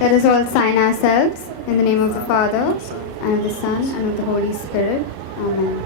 Let us all sign ourselves in the name of the Father, and of the Son, and of the Holy Spirit. Amen.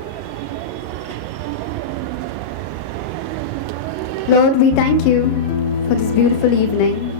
Lord, we thank you for this beautiful evening.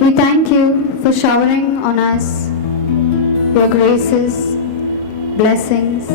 We thank you for showering on us your graces, blessings,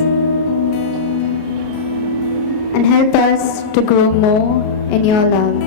and help us to grow more in your love.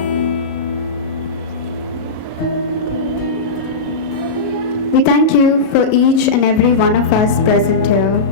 We thank you for each and every one of us present here.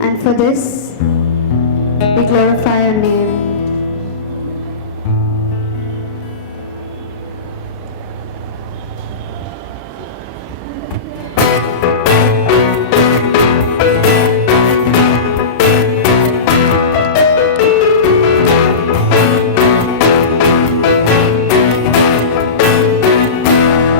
And for this, we glorify your name.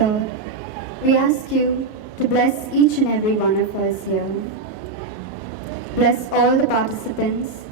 Lord, we ask you to bless each and every one of us here. Bless all the participants.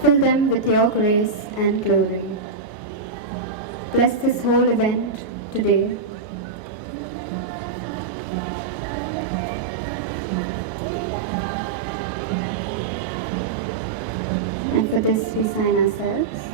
Fill them with your grace and glory. Bless this whole event today. And for this we sign ourselves.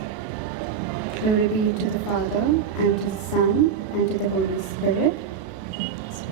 Glory be to the Father, and to the Son, and to the Holy Spirit.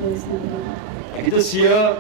Praise the Lord. I can just hear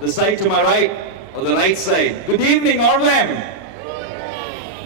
the side to my right, or the right side. Good evening, Orlam.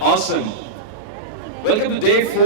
Awesome. Welcome to day 4,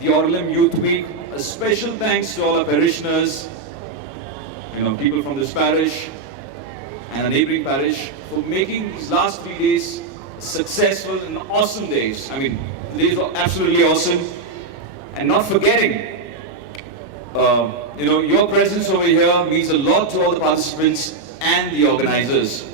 the Orlam Youth Week. A special thanks to all our parishioners people from this parish and a neighboring parish for making these last 3 days successful and awesome days. I mean, the days were absolutely awesome. And not forgetting, your presence over here means a lot to all the participants and the organizers.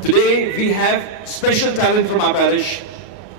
Today we have special talent from our parish,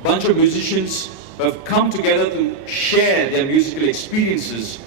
bunch of musicians who have come together to share their musical experiences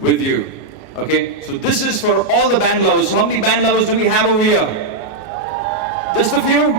with you. Okay, so this is for all the band lovers. How many band lovers do we have over here? Just a few?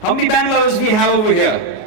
How many band lovers we have over here?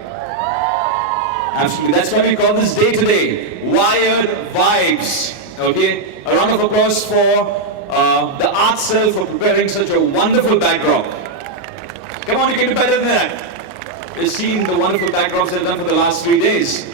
Absolutely, that's why we call this day today, Wired Vibes. Okay, a round of applause for the art cell for preparing such a wonderful backdrop. Come on, you can do better than that. You've seen the wonderful backdrops they've done for the last 3 days.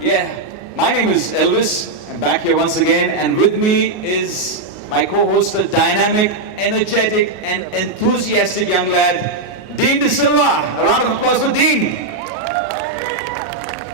Yeah, my name is Elvis. I'm back here once again, and with me is my co-host, a dynamic, energetic, and enthusiastic young lad, Dean De Silva. A round of applause for Dean.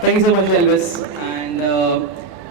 Thank you so much, Elvis. And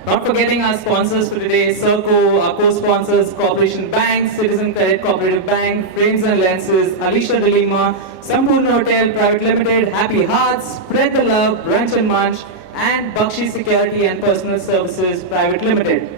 not forgetting our sponsors for today, Serco, our co-sponsors, Corporation Bank, Citizen Credit Cooperative Bank, Frames and Lenses, Alicia De Lima, Sampurna Hotel Private Limited, Happy Hearts, Spread the Love, Brunch and Munch, and Bakshi Security and Personal Services Private Limited.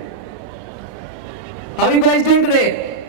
How are you guys doing today?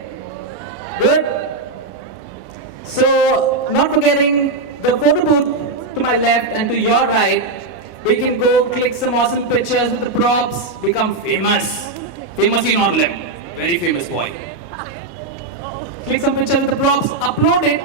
Good? So, not forgetting the photo booth to my left and to your right, we can go click some awesome pictures with the props, become famous. Famous in Orlem. Very famous boy. Click some pictures with the props, upload it,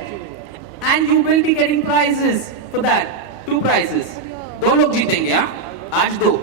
and you will be getting prizes for that. 2 prizes. 2 log jeetenge, yeah? Aaj do.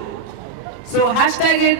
So hashtag it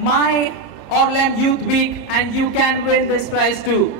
My Orlem Youth Week and you can win this prize too.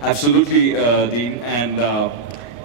Absolutely, Dean. And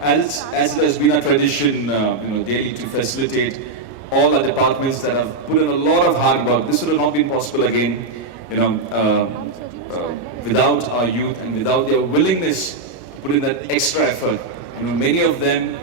as it has been our tradition, daily to facilitate all our departments that have put in a lot of hard work. This would have not been possible again, without our youth and without their willingness to put in that extra effort. Many of them,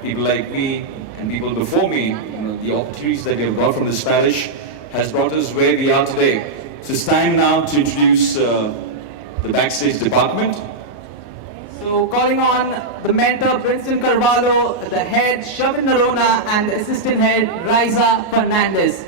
people like me and people before me, the opportunities that we have got from this parish has brought us where we are today. So it's time now to introduce the backstage department. So calling on the mentor Princeton Carvalho, the head Shavin Narona and the assistant head Riza Fernandez.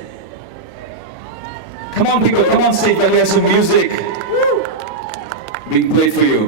Come on people, come on stage while we have some music being played for you.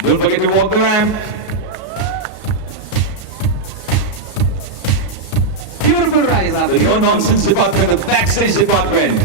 Don't forget to walk the ramp. Beautiful Riza. The no-nonsense department, the backstage department.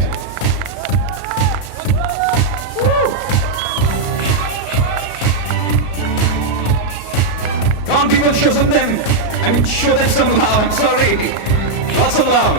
Come on people, show them. Show them some love, I'm sorry. Lots of love.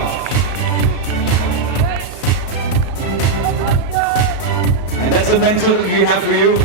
And that's a mentor we have for you.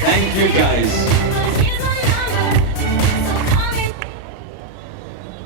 Thank you guys.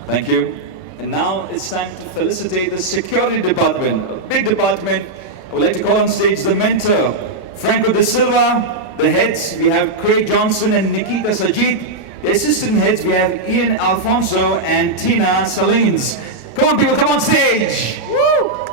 Thank you. And now it's time to felicitate the security department, a big department. I would like to call on stage the mentor, Franco De Silva. The heads, we have Craig Johnson and Nikita Sajid. The assistant heads, we have Ian Alfonso and Tina Salines. Come on people, come on stage. Woo!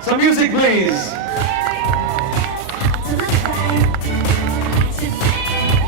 Some music please.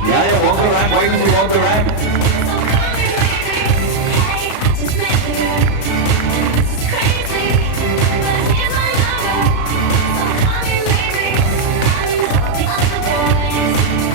Yeah, walk the ramp. Why don't you walk the ramp?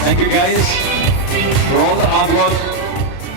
Thank you guys for all the hard work,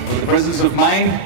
for the presence of mind.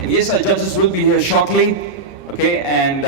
And yes, our judges will be here shortly. Okay, and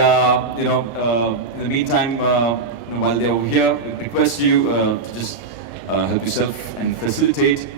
in the meantime, while they're over here, we request you to just help yourself and facilitate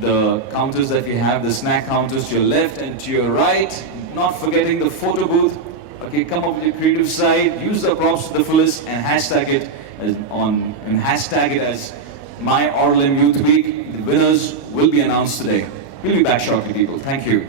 the counters that we have, the snack counters to your left and to your right. Not forgetting the photo booth. Okay, come up with your creative side, use the props to the fullest, and hashtag it as My Orlem Youth Week. The winners will be announced today. We'll be back shortly, people. Thank you.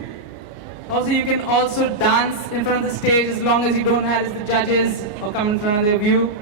Also, you can also dance in front of the stage as long as you don't harass the judges or come in front of you.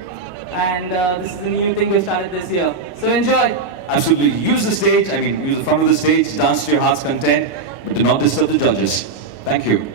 And this is a new thing we started this year. So enjoy. Absolutely. Use the stage, use the front of the stage, dance to your heart's content, but do not disturb the judges. Thank you.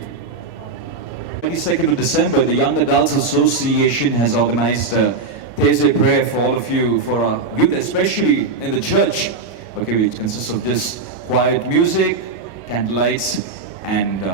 22nd of December, the Young Adults Association has organized a Thursday prayer for all of you, for our youth, especially in the church. Okay, which consists of just quiet music, candlelights, and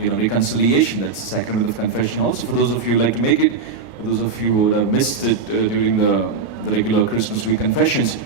reconciliation. That's the sacrament of confession. Also, for those of you who like to make it, for those of you who would have missed it during the regular Christmas week confessions,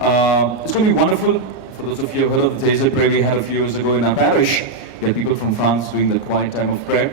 it's going to be wonderful. For those of you who have heard of the Thursday prayer we had a few years ago in our parish, we had people from France doing the quiet time of prayer.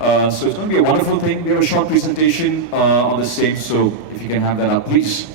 So it's going to be a wonderful thing. We have a short presentation on the same, so if you can have that up, please.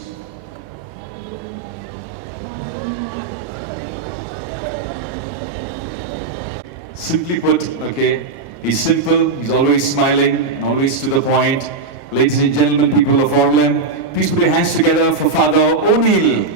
Simply put, okay, he's simple, he's always smiling, always to the point. Ladies and gentlemen, people of Orlem, please put your hands together for Father O'Neill.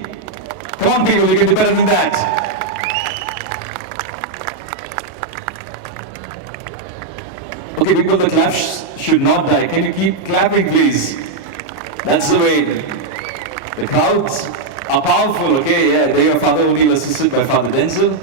Come on, people, you can do better than that. Okay, people, the claps should not die. Can you keep clapping, please? That's the way. The crowds are powerful, okay? Yeah, there you are, Father O'Neill, assisted by Father Denzel.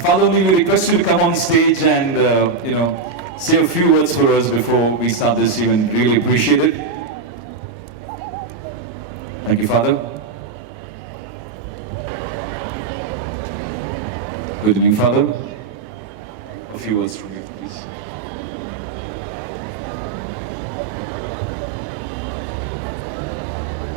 Father O'Neill, we request you to come on stage and, say a few words for us before we start this event. Really appreciate it. Thank you, Father. Good evening, Father. A few words from you, please.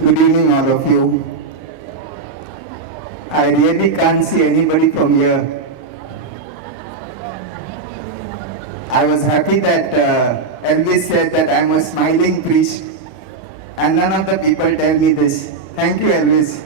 Good evening, all of you. I really can't see anybody from here. I was happy that Elvis said that I'm a smiling priest, and none of the people tell me this. Thank you, Elvis.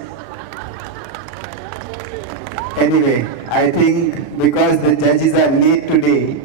Anyway, I think because the judges are late today,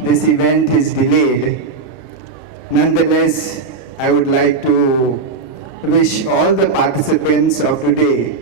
this event is delayed. Nonetheless, I would like to wish all the participants of today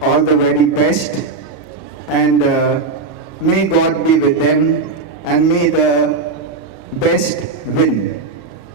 all the very best, and may God be with them, and may the best win.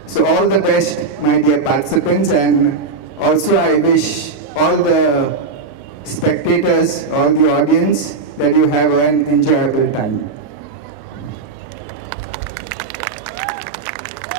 So all the best, my dear participants, and also I wish all the spectators, all the audience, that you have an enjoyable time.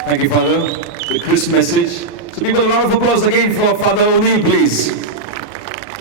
Thank you, Father. The crisp message. So people, a round of applause again for Father O'Neill, please.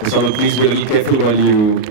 So please be a little careful while you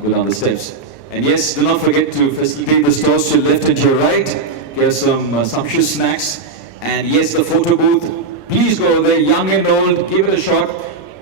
go down the steps. And yes, do not forget to facilitate the stores to your left and to your right. Get some sumptuous snacks. And yes, the photo booth. Please go over there, young and old, give it a shot.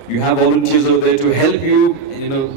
You have volunteers over there to help you,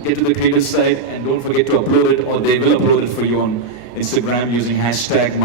get to the creative side. And don't forget to upload it, or they will upload it for you on Instagram using hashtag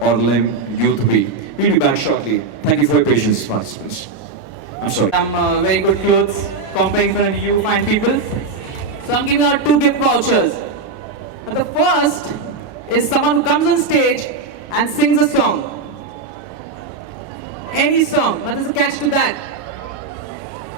#MyOrlemYouthWeek. We'll be back shortly. Thank you for your patience, participants. I'm sorry. Some very good clothes, comparing for you fine people. So I'm giving out 2 gift vouchers. And the first is someone who comes on stage and sings a song. Any song. What is the catch to that?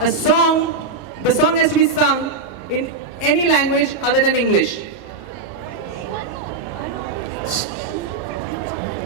A song, the song has to be sung in any language other than English.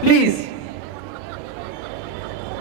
Please.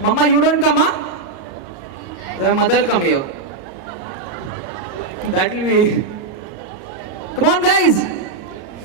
Mama, you don't come, huh? The mother come here. That will be. Come on, guys.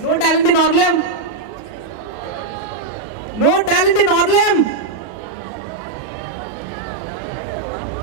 No talent in Orlem. No talent in Orlem.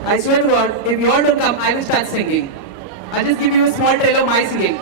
I swear to God, if you all don't come, I will start singing. I'll just give you a small trail of my singing.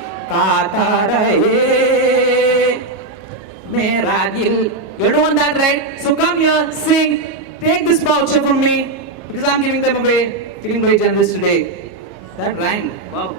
Mera dil. You don't want that, right? So come here, sing. Take this voucher from me, because I'm giving them away. Feeling very generous today. That rhymed. Wow.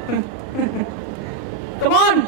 Come on.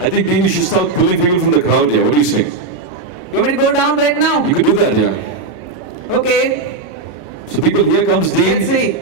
I think Dean, you should start pulling people from the crowd here. What do you say? You want me to go down right now? You could do that, yeah. Okay. So people, here comes Dean. Let's see.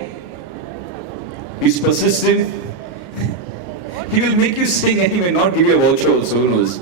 He's persistent. He will make you sing anyway, not give you a voucher also, who knows.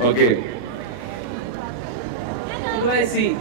Okay. What do I see?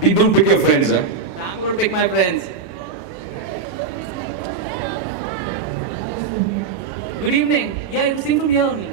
Dean, don't pick your friends, huh? I'm going to pick my friends. Good evening. Yeah, you can sing from here only.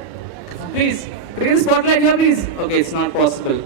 Please, bring the spotlight here, please. Okay, it's not possible.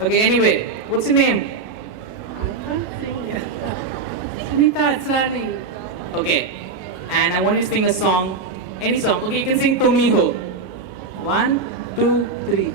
Okay, anyway, what's your name? Sunita Atsrani. Okay, and I want you to sing a song Any song. Okay, you can sing Tum Hi Ho. 1, 2, 3.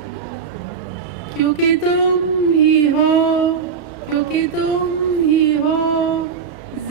क्योंकि तुम ही हो, क्योंकि तुम ही हो,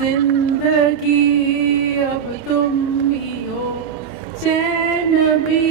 जिंदगी अब तुम ही हो, चैन भी,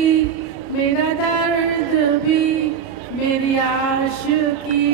मेरा दर्द भी, मेरी आशिकी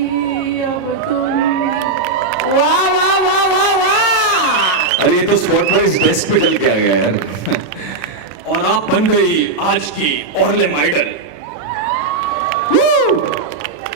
अब तुम ही हो। वाह वाह वाह वाह वाह! अरे ये तो स्पॉट प्राइज डेस्क पे चल के आ गया यार. और आप बन गई आज की ऑर्लेम idol.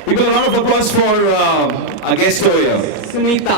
People, a round of applause for our guest over here. Sunita.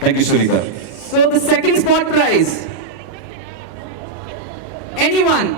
Thank you, Sunita. So the second spot prize. Anyone?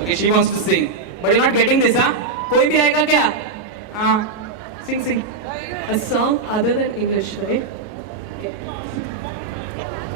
Okay, she wants to sing. But you're not getting this, huh? कोई भी आएगा क्या? हाँ. Sing, sing. A song other than English, right?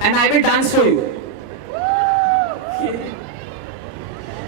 And I will dance for you.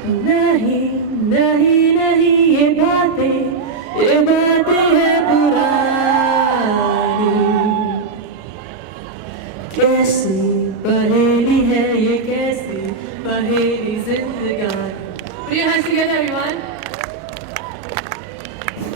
नहीं नहीं नहीं ये बातें हैं पुरानी, कैसी पहेली है ये, कैसी पहेली जिंदगानी. Put your hands together, everyone.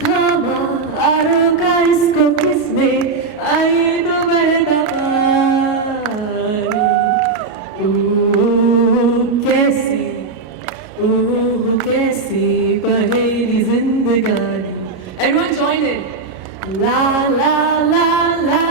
थामा आरों का इसको किसने, आई तो बहता पानी. कैसी कैसी पहेली जिंदगानी. Everyone join in. La la la la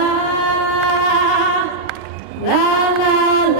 la la la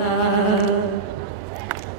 la.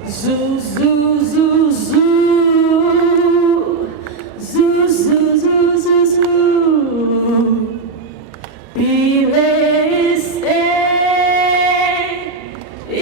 Zoo zoo zoo zoo zoo zoo zoo zoo zoo. पीले से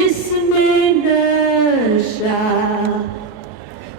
इसमें नशा,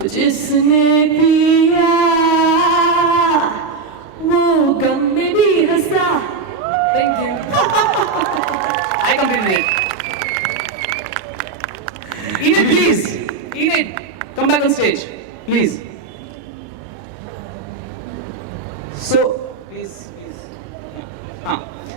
जिसने पिया वो गम में भी हंसा. Thank you. I completed it. Enid, please. Enid, come back on stage, please. So, please.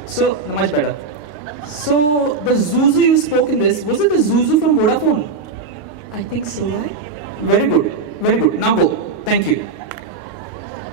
So much better. So the Zuzu you spoke in this, was it the Zuzu from Vodafone? I think so, right? Very good, very good. Now go. Thank you.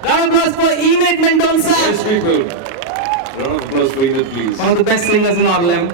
Round of applause for Enid Mendonça. Yes, people. Round of applause for Enid, please. One of the best singers in Orlem.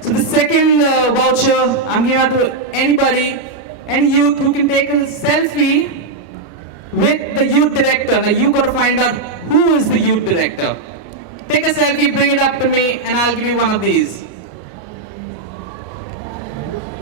So the second voucher, I'm here to anybody, any youth who can take a selfie with the youth director. Now you got to find out who is the youth director. Take a selfie, bring it up to me, and I'll give you one of these.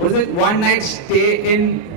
Was it one night stay in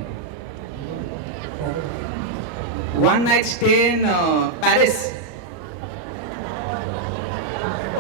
Paris?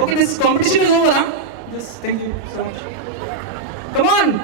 Okay, this competition is over, huh? Just thank you so much. Come on,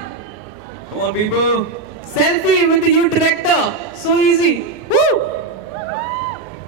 Come on, people. selfie with the youth director. So easy. Woo!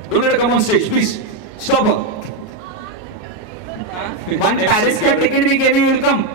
Don't let her come on stage, please. Stop her. One Paris cab ticket we gave you will come.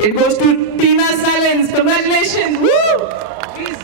It goes to Tina Salins. Congratulations. Woo! Please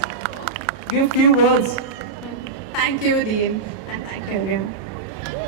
give few words. Thank you, Dean, and thank you, everyone.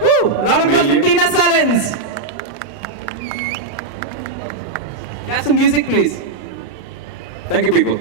Woo! Round of applause for Really? Tina Salins. Have some music, please. Thank you, people.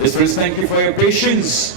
Yes, friends, thank you for your patience.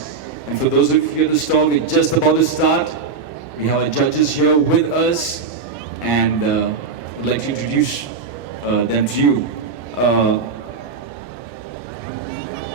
And for those of you at the stall, we're just about to start. We have our judges here with us, and I'd like to introduce them to you.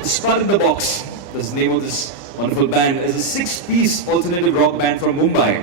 Spud in the Box, that's the name of this wonderful band, is a six-piece alternative rock band from Mumbai.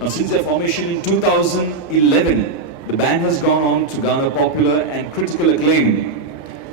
Now, since their formation in 2011, the band has gone on to garner popular and critical acclaim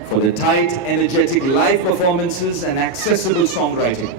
for their tight, energetic live performances and accessible songwriting.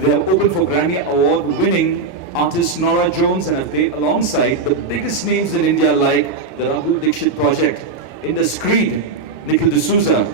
They have opened for Grammy Award-winning artist Nora Jones and have played alongside the biggest names in India like the Raghu Dixit Project, Indus Creed, Nikhil D'Souza,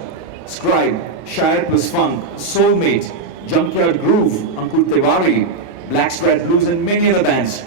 Scribe, Shire Plus Funk, Soulmate, Junkyard Groove, Ankur Tiwari, Black Strat Blues and many other bands.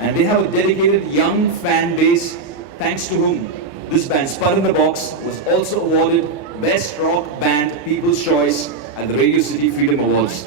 And they have a dedicated young fan base, thanks to whom this band, Spud in the Box, was also awarded Best Rock Band People's Choice at the Radio City Freedom Awards.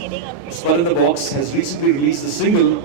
Spud in the Box has recently released the single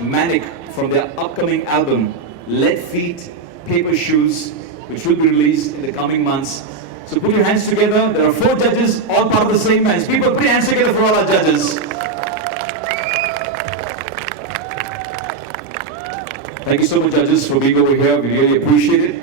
Manic from their upcoming album Lead Feet, Paper Shoes, which will be released in the coming months. So put your hands together. There are 4 judges, all part of the same match. People, put your hands together for all our judges. Thank you so much, judges, for being over here. We really appreciate it.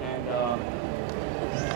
And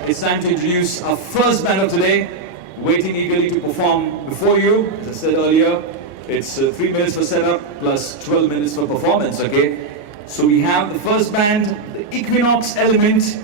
it's time to introduce our first band of today, waiting eagerly to perform before you. As I said earlier, it's 3 minutes for setup plus 12 minutes for performance, okay? So we have the first band, the Equinox Element,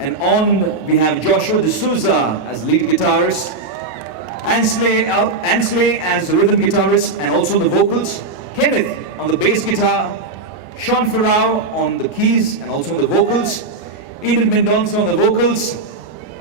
and on we have Joshua D'Souza as lead guitarist, Ansley as rhythm guitarist and also the vocals, Kenneth on the bass guitar, Sean Farrell on the keys and also on the vocals, Enid Mendonça on the vocals,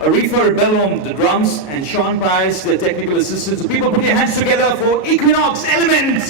Arifa Rebel on the drums, and Sean Price, the technical assistant. So people, put your hands together for Equinox Element.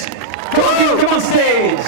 Come on stage.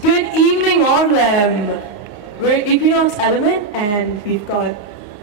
Good evening, all of them. We're Equinox Element, and we've got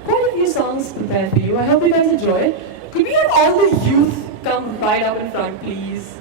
quite a few songs prepared for you. I hope you guys enjoy it. Could we have all the youth come right up in front, please?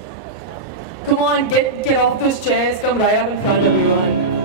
Come on, get off those chairs. Come right up in front, everyone.